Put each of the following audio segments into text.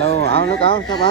hello เอาลูกเอาจับเอา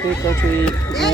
ที่ตัวทีนี่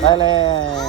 ได้แล้ว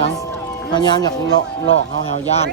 ยังพยายามอยากหลอกเขาแหวย่าน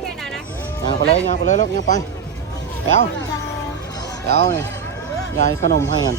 ยังไปเลยยังไปเลยลูกยังไปแล้วนี่ยายขนมให้กัน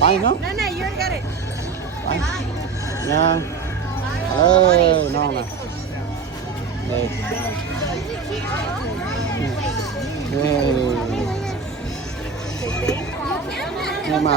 ไปเนาะไปยังน้องน่ะเด็กนี่มา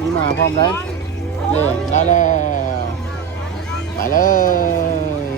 นี่มาพร้อมได้เลยได้แล้วไปเลย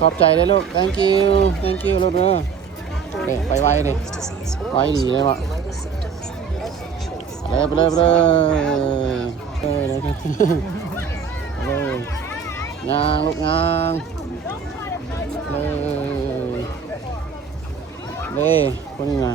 ขอบใจเลยลูก thank you ลูกเด้อไปไวดิไวดีเลยวะไปเลยยางลูกยางเลยคนนี้นะ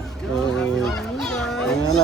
ฮัลโหล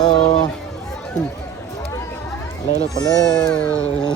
เลยลูกไปเลย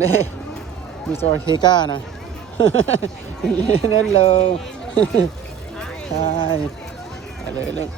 นี่มีตัวเฮก้านะนั่นเลยใช่ไปเลยลูก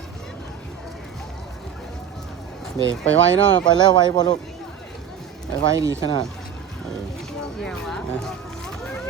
ไปไวเนาะไปแล้วไวป่ะลูกไปไวดีขนาด